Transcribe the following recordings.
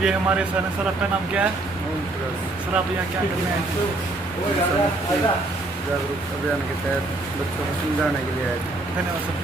ये हमारे सर हैं। सर आपका नाम क्या है? सर आप यहाँ क्या कर रहे हैं? जागरूक अभियान के तहत बच्चों को समझाने के लिए आए थे। धन्यवाद सर।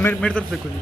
मेरी तरफ देखो जी।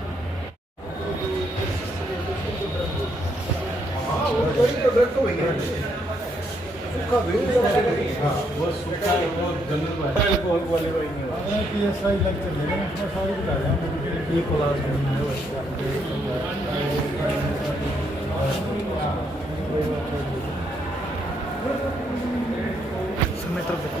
मेरी तरफ देखो।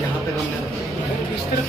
यहाँ पे हम इस तरफ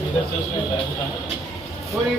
इधर से उसमें कोई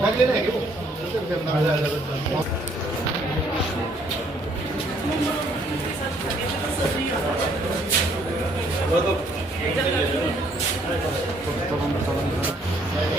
बैग लेना है क्या?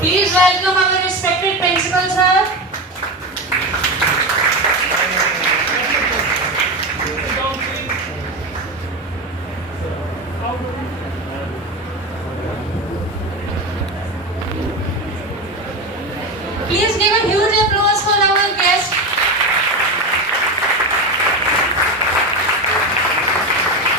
Please welcome our respected principal sir. Please give a huge applause for our guest.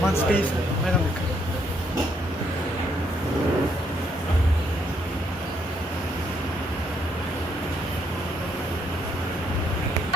One space, madam देखो।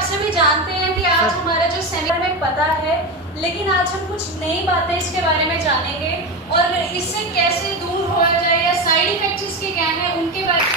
सभी जानते हैं कि आज हमारा जो सेमिनार में पता है, लेकिन आज हम कुछ नई बातें इसके बारे में जानेंगे और इससे कैसे दूर हो जाए या साइड इफेक्ट्स इसके क्या हैं उनके बारे में।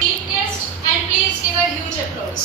Chief guest and please give a huge applause.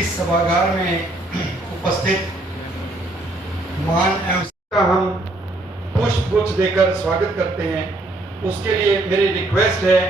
इस सभागार में उपस्थित महान एवं का हम पुष्प गुच्छ देकर स्वागत करते हैं। उसके लिए मेरी रिक्वेस्ट है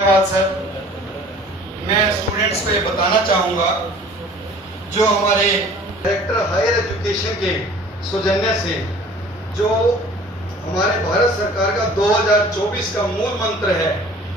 धन्यवाद सर। मैं स्टूडेंट्स को ये बताना चाहूँगा, जो हमारे डायरेक्टर हायर एजुकेशन के सौजन्य से जो हमारे भारत सरकार का 2024 का मूल मंत्र है,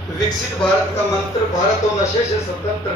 विकसित भारत का मंत्र, भारत और नशे से स्वतंत्र,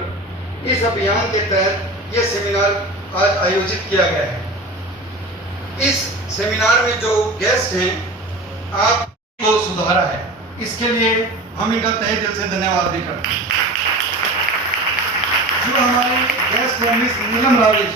इस अभियान के तहत ये सेमिनार आज आयोजित किया गया है। इस सेमिनार में जो गेस्ट हैं, आपको सुधारा है, इसके लिए हम इनका तहे दिल से धन्यवाद भी करते हैं। जो हमारे गेस्ट हैं मिस नीलम राविश,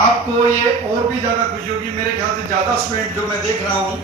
आपको ये और भी ज्यादा खुशी होगी। मेरे ख्याल से ज्यादा स्टूडेंट जो मैं देख रहा हूँ,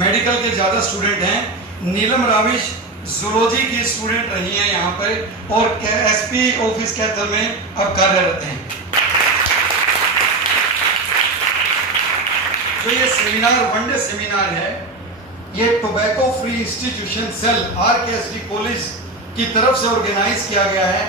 मेडिकल के ज्यादा स्टूडेंट हैं। नीलम राविश जूलॉजी की स्टूडेंट रही हैं यहाँ पर और एसपी ऑफिस कैथल में अब कार्यरत हैं। जो ये सेमिनार वनडे सेमिनार है, ये tobacco free institution cell RKSD college की तरफ से ऑर्गेनाइज किया गया है,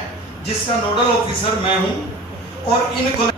जिसका नोडल ऑफिसर मैं हूं और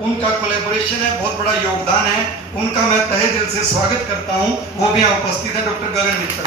उनका कोलैबोरेशन है, बहुत बड़ा योगदान है। उनका मैं तहे दिल से स्वागत करता हूं। वो भी यहाँ उपस्थित है, डॉक्टर गगन मित्तल।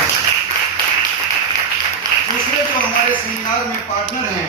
दूसरे जो हमारे सेमिनार में पार्टनर हैं,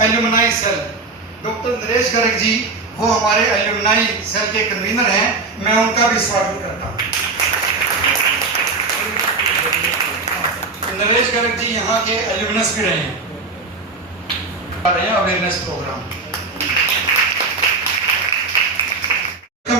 alumni cell, doctor Naresh Garg ji, वो हमारे एल्यूमनाई सेल के कन्वीनर हैं। मैं उनका भी स्वागत करता हूँ। नरेश गर्ग जी यहाँ के एल्यूमनस भी रहे हैं, अवेयरनेस प्रोग्राम।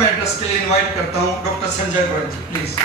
एड्रेस के लिए इनवाइट करता हूँ डॉक्टर संजय गोयल जी, प्लीज।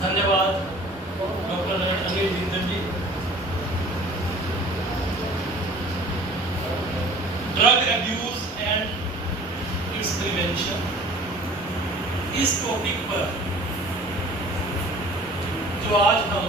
धन्यवाद doctor Anil Jindal ji. Drug abuse and its prevention, इस टॉपिक पर जो आज हम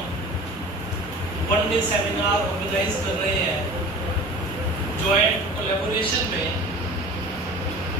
1 डे सेमिनार ऑर्गेनाइज कर रहे हैं जॉइंट कोलैबोरेशन में,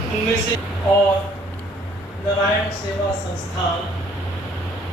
उनमें से और नारायण सेवा संस्थान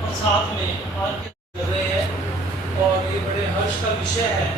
और साथ में आर के कर रहे हैं, और ये बड़े हर्ष का विषय है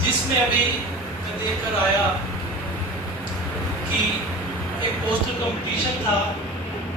जिसमें अभी मैं देखकर आया कि एक पोस्टर कंपटीशन था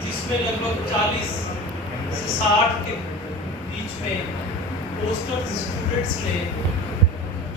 जिसमें लगभग 40 से 60 के बीच में पोस्टर स्टूडेंट्स ने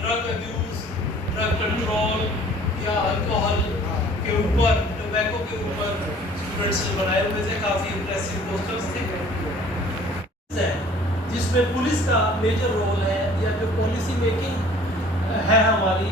ड्रग अब्यूज, ड्रग कंट्रोल या अल्कोहल के ऊपर, टोबैको के ऊपर स्टूडेंट्स ने बनाए हुए थे। काफ़ी इंप्रेसिव पोस्टर्स थे जिसमें पुलिस का मेजर रोल है, या जो पॉलिसी मेकिंग है हमारी,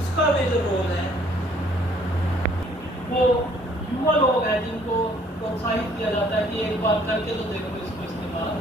उसका मेजर रोल है। वो युवा लोग हैं जिनको प्रोत्साहित किया जाता है कि एक बार करके तो देखो इसको इस्तेमाल।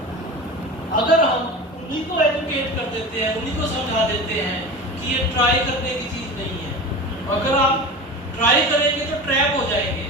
अगर हम उन्हीं को एजुकेट कर देते हैं, उन्हीं को समझा देते हैं कि ये ट्राई करने की चीज़ नहीं है, अगर आप ट्राई करेंगे तो ट्रैप हो जाएंगे,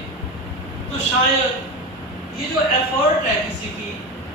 तो शायद ये जो एफर्ट है किसी की,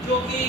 जो कि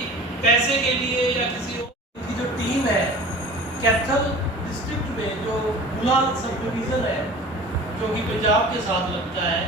पैसे के लिए या किसी और की जो टीम है, कैथल डिस्ट्रिक्ट में जो बुलाल सब डिवीज़न है जो कि पंजाब के साथ लगता है,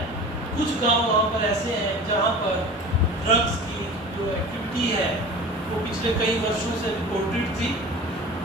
कुछ गांव वहाँ पर ऐसे हैं जहाँ पर ड्रग्स की जो एक्टिविटी है वो पिछले कई वर्षों से रिपोर्टेड थी,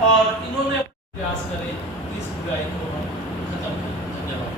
और इन्होंने प्रयास करे इस बुराई को हम खत्म करें। धन्यवाद।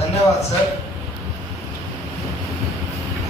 धन्यवाद सर।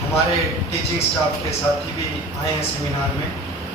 हमारे टीचिंग स्टाफ के साथी भी आए हैं सेमिनार में।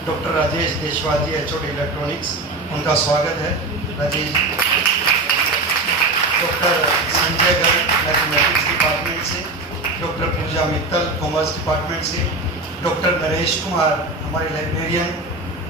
डॉक्टर राजेश देशवाल जी, HOD इलेक्ट्रॉनिक्स, उनका स्वागत है। Rajesh. Doctor Sanjay Garg mathematics department से, डॉक्टर पूजा मित्तल कॉमर्स डिपार्टमेंट से, डॉक्टर नरेश कुमार हमारे लाइब्रेरियन,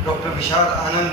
डॉक्टर विशाल आनंद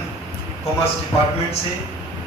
कॉमर्स डिपार्टमेंट से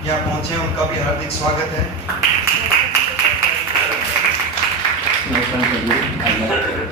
यहाँ पहुँचे, उनका भी हार्दिक स्वागत है।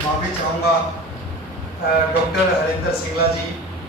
माफी चाहूँगा डॉक्टर हरिंदर सिंगला जी,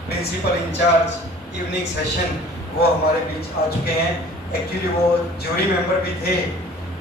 प्रिंसिपल इंचार्ज इवनिंग सेशन, वो हमारे बीच आ चुके हैं। एक्चुअली वो ज्यूरी मेंबर भी थे,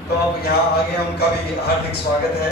तो अब यहाँ आ गए, उनका भी हार्दिक स्वागत है।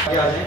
आ जाए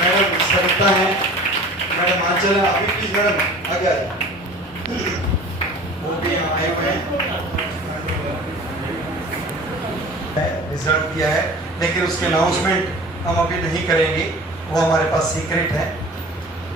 मैडम सरिता हैं, मैडम आंचल हैं, अभी प्लीज मैडम आगे आ जाए, वो भी यहाँ आए हुए हैं। रिजल्ट दिया है, लेकिन उसके अनाउंसमेंट हम अभी नहीं करेंगे, वो हमारे पास सीक्रेट है,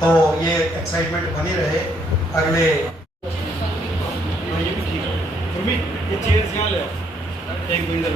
तो ये एक्साइटमेंट बनी रहे अगले। ये चेयर्स यहाँ ले आओ, एक दो इधर,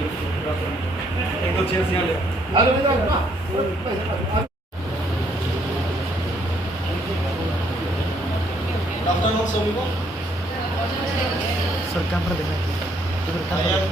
एक दो चेयर्स यहाँ ले आओ। आफ्टरनून सभी को। सर कैमरा देखना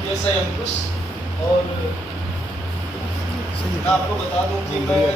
PSI अंकुश, और मैं आपको बता दूं कि मैं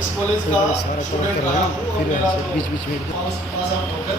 इस कॉलेज का स्टूडेंट रहा हूँ, और मेरा बीच में पास आउट होकर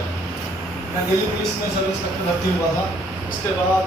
मैं दिल्ली पुलिस में सब इंस्पेक्टर भर्ती हुआ था। उसके बाद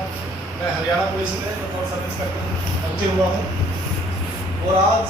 मैं हरियाणा पुलिस में बतौर सब इंस्पेक्टर भर्ती हुआ हूँ, और आज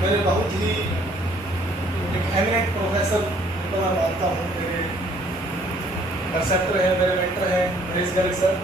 मेरे बहुत ही एक एमिनेंट प्रोफेसर को मैं मानता हूँ, मेरे कंसेप्टर हैं, मेरे मेंटर हैं नरेश गर्ग सर।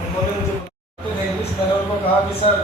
उन्होंने मुझे इंग्लिश, मैंने उनको कहा कि सर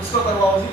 उसको करवाओ जी।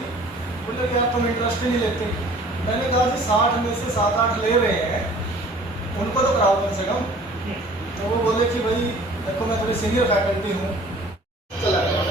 बोले कि आप तुम इंटरेस्ट ही नहीं लेते। मैंने कहा जी 60 में से 7-8 ले रहे हैं, उनको तो कराओ कम से कम। तो वो बोले कि भाई देखो मैं थोड़ी सीनियर फैकल्टी हूँ, चला गया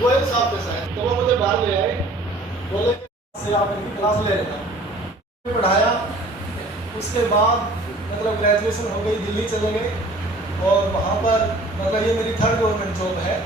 वो एक साहब पैसा है। तो वो मुझे बाहर ले आए, बोले से आप इनकी क्लास ले लेना। पढ़ाया, उसके बाद मतलब ग्रेजुएशन हो गई, दिल्ली चले गए, और वहाँ पर मतलब ये मेरी 3rd गवर्नमेंट जॉब है,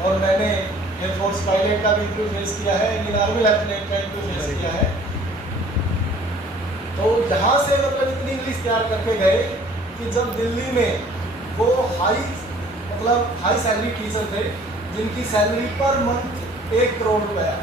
और मैंने एयरफोर्स पायलट का भी इंटरव्यू फेस किया है, इंडियन आर्मी लेफ्टिनेंट का इंटरव्यू फेस किया है। तो यहाँ से मतलब इतनी इंग्लिश तैयार करके गए कि जब दिल्ली में वो हाई सैलरी टीचर थे, जिनकी सैलरी पर मंथ 1 करोड़ रुपया,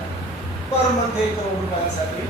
पर मंथ 1 करोड़ रुपया सैलरी,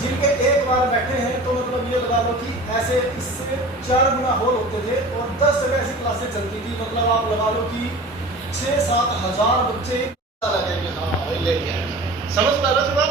जिनके एक बार बैठे हैं तो मतलब ये लगा लो कि ऐसे इससे 4 गुना हॉल होते थे, और 10 जगह ऐसी क्लासें चलती थी। मतलब आप लगा लो कि 6-7 हज़ार बच्चे समझ पा रहे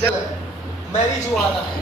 जल है, मैरिजुआना है,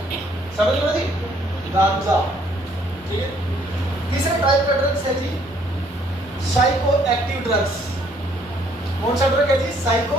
समझ लो जी, गांजा, ठीक है। तीसरे टाइप का ड्रग्स है जी साइको एक्टिव ड्रग्स। कौन सा ड्रग है जी? Psycho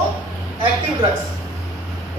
active drugs.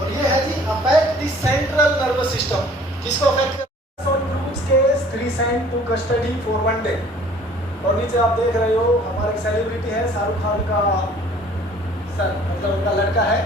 और ये है जी affect the central nervous system. किसको अफेक्ट करता है? On cruise case 3 sent to custody for 1 day. और नीचे आप देख रहे हो हमारे सेलिब्रिटी है शाहरुख खान का सर, मतलब उनका लड़का है,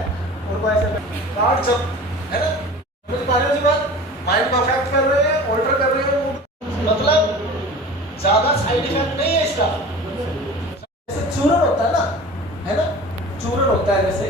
उनको ऐसे कार्ड जब है ना, समझ पा रहे हो जी बात? माइंड को अफेक्ट कर रहे हैं, ऑल्टर कर रहे हैं, मतलब ज्यादा साइड इफेक्ट नहीं है इसका। जैसे चूरन होता है ना, है ना, चूरन होता है जैसे,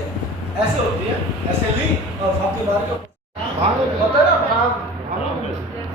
ऐसे होती है, ऐसे ली और फाकी मार के होता है ना भाग।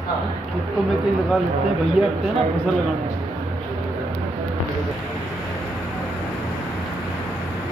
हाँ, इसको में कहीं लगा लेते हैं भैया, आते हैं ना फसल लगाने।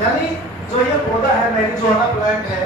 यानी जो ये पौधा है मैरिजुआना प्लांट है,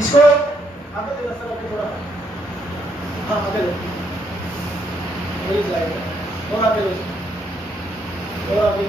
इसको आगे दे सर, आगे थोड़ा, हाँ आगे दे, वही जाएगा और आगे दे, और आगे,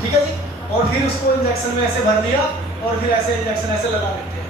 ठीक है जी। और फिर उसको इंजेक्शन में ऐसे भर दिया और फिर ऐसे इंजेक्शन ऐसे लगा देते हैं।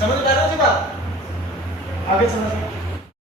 समझ पा रहे हो जी बात? आगे समझ,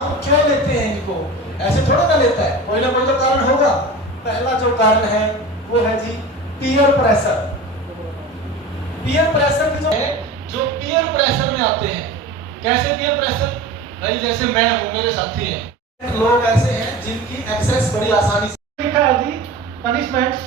हम क्यों लेते हैं इनको? ऐसे थोड़ा ना लेता है, कोई ना कोई तो कारण होगा। पहला जो कारण है वो है जी पीयर प्रेशर। पीयर प्रेशर की जो पीयर प्रेशर में आते हैं। कैसे पीयर प्रेशर? भाई जैसे मैं हूं, मेरे साथी हैं, लोग ऐसे हैं जिनकी एक्सेस बड़ी आसानी से। लिखा है जी पनिशमेंट्स,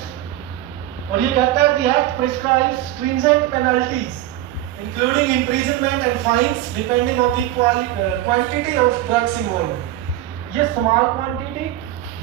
और ये कहता है the act prescribes stringent penalties including imprisonment and fines depending on the quantity of drugs involved. ये स्मॉल क्वांटिटी,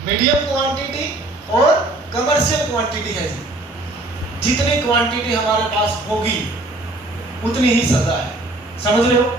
मीडियम क्वांटिटी और कमर्शियल क्वांटिटी है जी। जितनी क्वांटिटी हमारे पास होगी उतनी ही सजा है, समझ रहे हो?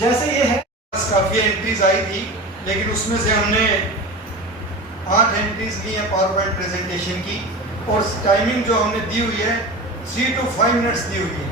जैसे ये है, काफी एंट्रीज आई थी, लेकिन उसमें से हमने 8 एंट्रीज ली है पावर पॉइंट प्रेजेंटेशन की, और टाइमिंग जो हमने दी हुई है 3 to 5 मिनट्स दी हुई है।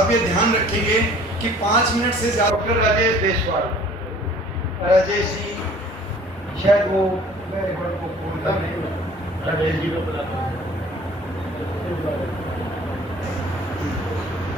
आप ये ध्यान रखेंगे कि 5 मिनट से ज्यादा। डॉक्टर राजेश देशवाल, राजेश जी, शायद वो मैं रिकॉर्ड को बोलता नहीं, राजेश जी को बुलाता।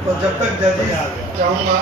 तो जब तक जजेस, चाहूँगा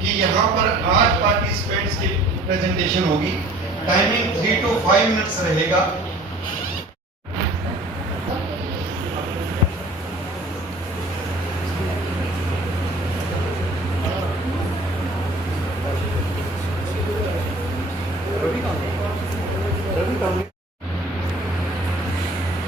कि यहाँ पर 8 पार्टिसिपेंट्स की प्रेजेंटेशन होगी, टाइमिंग 3 to 5 मिनट्स रहेगा।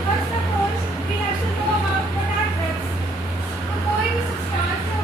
First of all, we have to know about what are drugs. तो कोई भी substance जो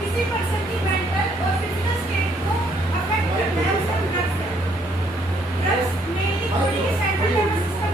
किसी person की mental और physical state को affect करता है, उसे हम drugs कहते हैं। Drugs mainly body के central nervous system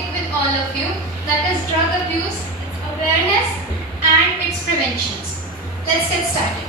topic with all of you, that is drug abuse, its awareness and its preventions. Let's get started.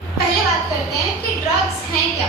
पहले बात करते हैं कि ड्रग्स हैं क्या।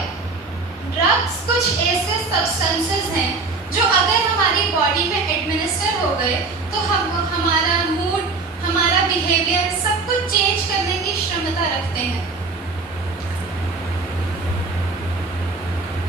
ड्रग्स कुछ ऐसे सब्सटेंसेस हैं जो अगर हमारी बॉडी में एडमिनिस्टर हो गए तो हम हमारा मूड, हमारा बिहेवियर सब कुछ चेंज करने की क्षमता रखते हैं।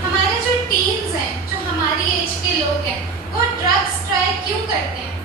हमारे जो टीन्स हैं, जो हमारी एज के लोग हैं, वो ड्रग्स ट्राई क्यों करते हैं?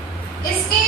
इसके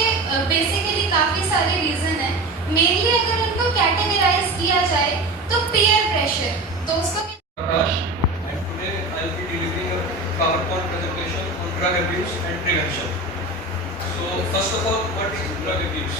बेसिकली काफ़ी सारे रीज़न हैं। मेनली अगर उनको कैटेगराइज किया जाए तो पीयर प्रेशर, दोस्तों के Prakash, and today I will be delivering a PowerPoint presentation on drug abuse and prevention. So, first of all, what is drug abuse?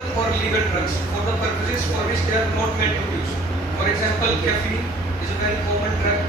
For illegal drugs, for the purposes for which they are not meant to use. For example, caffeine is a very common drug.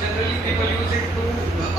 Generally, people use it to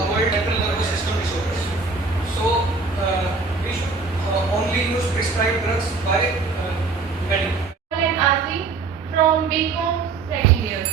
avoid central nervous system disorders. So, we should only use prescribed drugs by medical. And Aarti from BCom second year.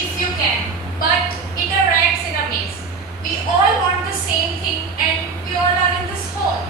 if you can, but it arrives in a maze. We all want the same thing and we all are in this hole.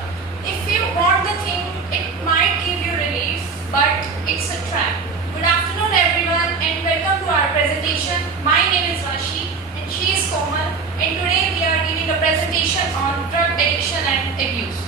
If you want the thing, it might give you relief, but it's a trap. Good afternoon everyone and welcome to our presentation. My name is Rashi and she is Komal, and today we are giving a presentation on drug addiction and abuse.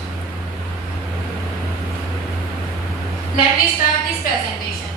Let me start this presentation.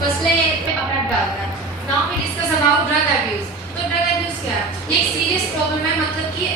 Firstly, अपना डालना। Now we discuss about drug abuse. तो drug abuse क्या है? ये एक serious problem है, मतलब कि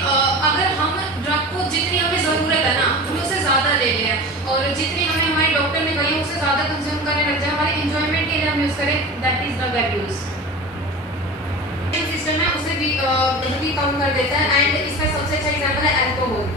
अगर हम ड्रग को जितनी हमें ज़रूरत है ना, हम उससे ज़्यादा ले लें और जितनी हमें हमारे डॉक्टर ने कही उससे ज़्यादा कंज्यूम करने लग जाए, हमारे एंजॉयमेंट के लिए हम यूज़ करें, that is drug abuse. System है उसे भी काउंट कर देता है एंड इसका सबसे अच्छा एग्जांपल है alcohol.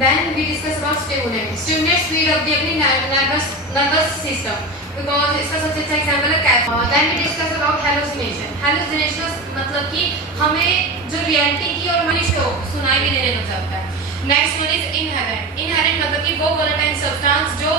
Then we discuss about stimulants. Stimulants speed up the nervous system. Because इसका सबसे अच्छा एग्जांपल है caffeine. Then we discuss about hallucination. Hallucination मतलब कि हमें जो रियलिटी की और मनीष को सुनाई भी देने लग जाता है. Next one is inherent. Inherent मतलब कि वो volatile substance जो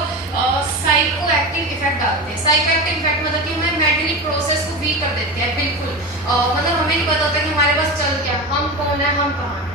psychoactive effect डालते हैं. Psychoactive effect मतलब कि हमें mentally process को weak कर देते हैं बिल्कुल. मतलब हमें नहीं पता होता कि हमारे पास चल क्या, हम कौन है, हम कहाँ हैं.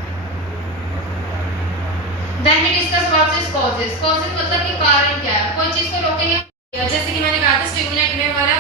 Then we discuss about its causes. Causes मतलब कि कारण क्या है, कोई चीज़ को रोकेंगे. जैसे कि मैंने कहा था स्टिमुलेंट में हमारा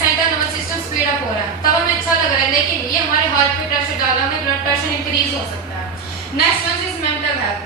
central nervous system speed up हो रहा है, तब हमें अच्छा लग रहा है, लेकिन ये हमारे हार्ट पे प्रेशर डाल रहा है, हमें ब्लड प्रेशर इंक्रीज हो सकता है. Next one is mental health.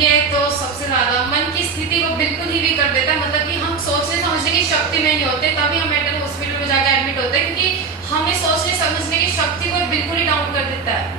ये तो सबसे ज़्यादा मन की स्थिति को बिल्कुल ही वीक कर देता है, मतलब कि हम सोचने समझने की शक्ति में नहीं होते, तभी हम मेंटल हॉस्पिटल में जाकर एडमिट होते हैं, क्योंकि हमें सोचने समझने की शक्ति को बिल्कुल ही डाउन कर देता है.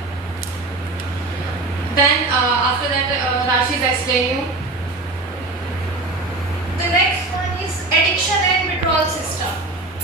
Then after that Rashi is explaining. The next one is addiction and withdrawal system.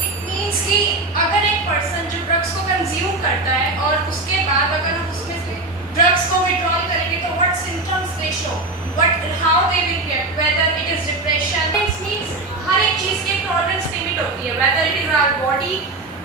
It means कि अगर एक person जो drugs को consume करता है और उसके बाद अगर हम उसमें से drugs को withdrawal करेंगे तो what symptoms they show, how they will react, whether it is depression. It means हर एक चीज़ की tolerance limit होती है, whether it is our body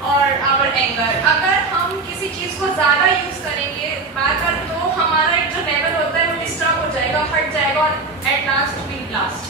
और our anger. अगर हम किसी चीज़ को ज़्यादा यूज़ करेंगे बार-बार तो हमारा जो लेवल होता है वो डिस्टर्ब हो जाएगा, हट जाएगा और at last will blast.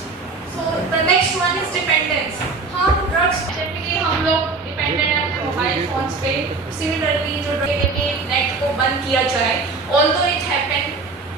So the next one is dependence. हम ड्रग्स के हम लोग डिपेंडेंट हैं अपने मोबाइल फोन्स पे. सिमिलरली जो नेट को बंद किया जाए, ऑल्दो इट हैपन,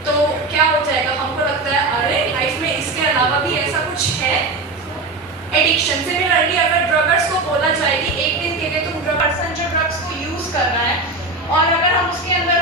तो क्या हो जाएगा, हमको लगता है अरे लाइफ में इसके अलावा भी ऐसा कुछ है. एडिक्शन. सिमिलरली अगर ड्रगर्स को बोला जाए कि एक दिन के लिए तुम पर्सन जो ड्रग्स को यूज़ कर रहा है और अगर हम उसके अंदर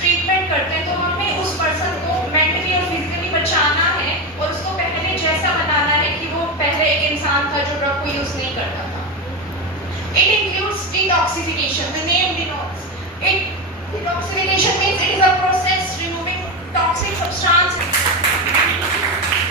ट्रीटमेंट करते हैं तो हमें उस पर्सन को मेंटली और फिजिकली बचाना है और उसको पहले जैसा बनाना है कि वो पहले एक इंसान था जो ड्रग को यूज़ नहीं करता था. It includes detoxification. The name denotes it. Detoxification means it is a process removing toxic substances.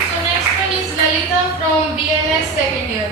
So next one is Lalita from BLS second year.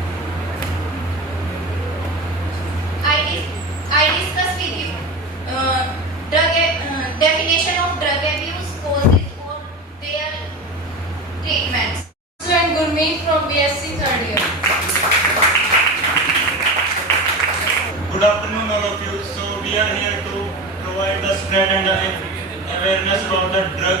awareness about the drug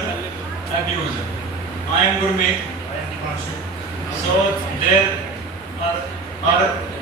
abuse. I am Gurmeet. So there are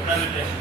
presentation.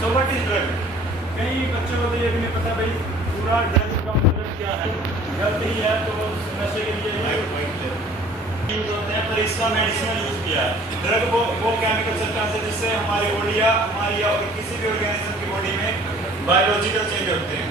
So what is drug? कई बच्चों को तो ये भी नहीं पता भाई पूरा ड्रग का मतलब क्या है। गलती है तो नशे के लिए यूज होते हैं, पर इसका मेडिसिनल यूज किया है। ड्रग वो केमिकल सब्सटेंस है जिससे हमारी बॉडी या हमारी या किसी भी ऑर्गेनिज्म की बॉडी में बायोलॉजिकल चेंज होते हैं।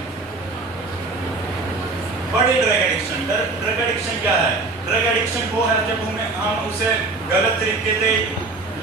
बट ये ड्रग एडिक्शन, ड्रग एडिक्शन क्या है? ड्रग एडिक्शन वो है जब हम उसे गलत तरीके से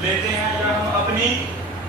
लेते हैं या हम अपनी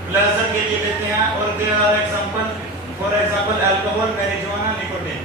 प्लेजर के लिए लेते हैं। और there are example, for example alcohol, marijuana, nicotine.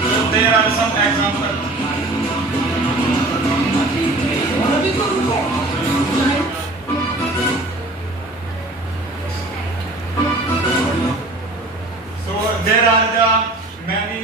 So there are some examples. So there are the many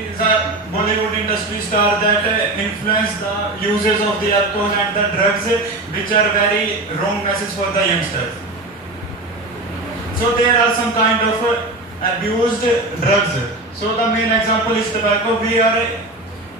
Bollywood industry stars that influence the uses of the alcohol and the drugs, which are very wrong message for the youngsters. So there are some kind of abused drugs. So the main example is tobacco. We are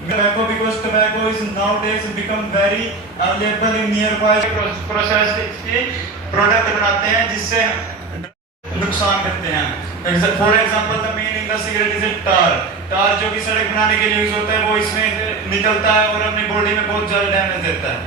tobacco because tobacco is nowadays become very available in nearby processed product बनाते हैं जिससे नुकसान करते हैं। For example, the main in the cigarette is tar. tar जो कि सड़क बनाने के लिए यूज होता है वो इसमें निकलता है और अपनी बॉडी में बहुत ज्यादा डैमेज देता है।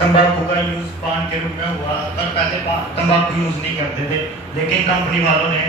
तंबाकू का यूज पान के रूप में हुआ, पर पहले तंबाकू यूज नहीं करते थे, लेकिन कंपनी वालों ने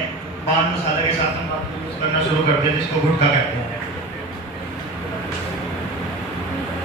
पान मसाले के साथ तंबाकू यूज करना शुरू कर दिया, जिसको गुटखा कहते हैं।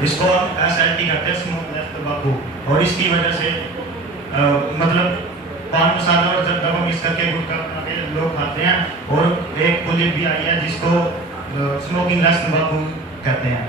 इसको हम SLT कहते हैं, स्मोकलेस तंबाकू। और इसकी वजह से मतलब पान मसाला और जर्दा मिक्स करके गुटखा बना के लोग खाते हैं। और एक पुलिस भी आई है जिसको स्मोकिंग लेस तंबाकू कहते हैं।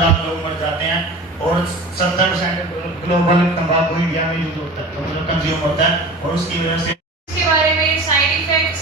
लाख लोग मर जाते हैं और 70% ग्लोबल तंबाकू इंडिया में यूज होता है, मतलब कंज्यूम होता है। और उसकी वजह से इसके बारे में साइड इफेक्ट्स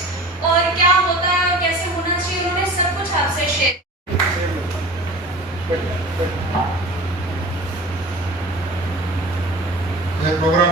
और क्या होता है और कैसे होना चाहिए उन्होंने सब कुछ आपसे शेयर। प्रोग्राम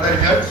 जज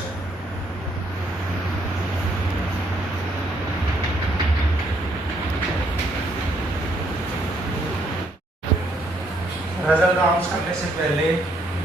रिजल्ट अनाउंस करने से पहले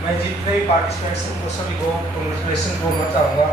मैं जितने भी पार्टिसिपेंट्स हैं उनको सभी को कंग्रेचुलेसन बोलना चाहूँगा,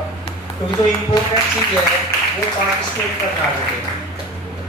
क्योंकि जो इम्पोर्टेंट चीज़ है वो पार्टिसिपेट करना है।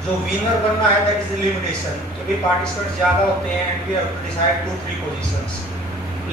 जो विनर बनना है दैट इज द लिमिटेशन, क्योंकि पार्टिसिपेंट ज़्यादा होते हैं and we have to decide 2-3 positions.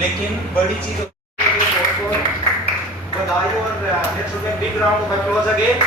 लेकिन बड़ी चीज़ बधाई और let's give big round of applause again.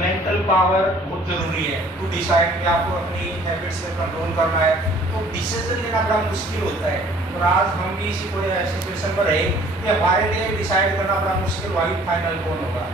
Mental power बहुत जरूरी है टू डिसाइड कि आपको अपनी हैबिट्स में कंट्रोल करना है, तो डिसीजन लेना बड़ा मुश्किल होता है। और आज हम भी इसी कोई सिचुएशन पर है कि हमारे लिए डिसाइड करना बड़ा मुश्किल वाइड फाइनल कौन होगा।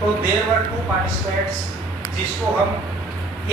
तो देयर वर 2 पार्टिसिपेंट्स जिसको हम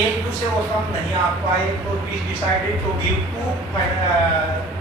एक दूसरे को हम नहीं आ पाए, तो we decided to give 2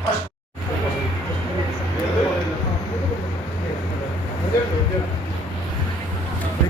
first.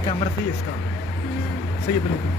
Camera सही है इसका, सही है बिल्कुल।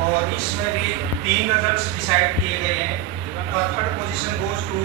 और इसमें भी 3 रिजल्ट्स डिसाइड किए गए हैं। Third position goes to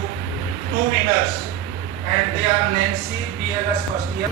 2 winners and they are Nancy BLS first year,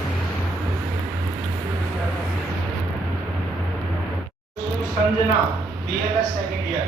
Sanjana BLS second year.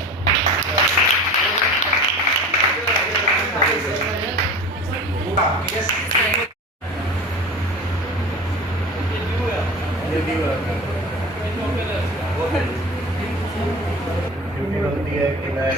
Duty बनती है कि मैं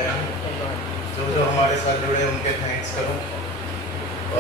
जो हमारे साथ जुड़े उनके थैंक्स करूं।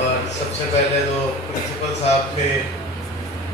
और सबसे पहले तो प्रिंसिपल साहब के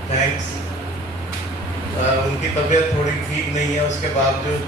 थैंक्स। उनकी तबीयत थोड़ी ठीक नहीं है, उसके बावजूद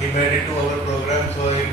ही made it to our programme. So एक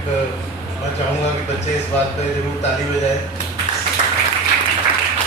मैं चाहूँगा कि बच्चे इस बात पे जरूर ताली बजाएं।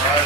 और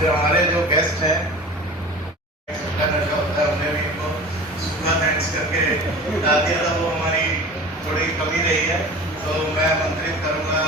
जो हमारे जो गेस्ट हैं सूखा नशा होता है, हमने भी इनको सूखा थैंक्स करके डाल दिया था, वो हमारी थोड़ी कमी रही है, तो मैं आमंत्रित करूँगा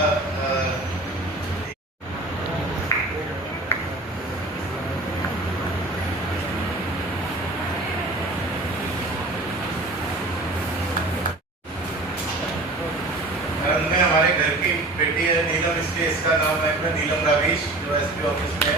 में हमारे घर की बेटी है नीलम, इसलिए इसका नाम है नीलम रावीश, जो एसपी ऑफिस में है।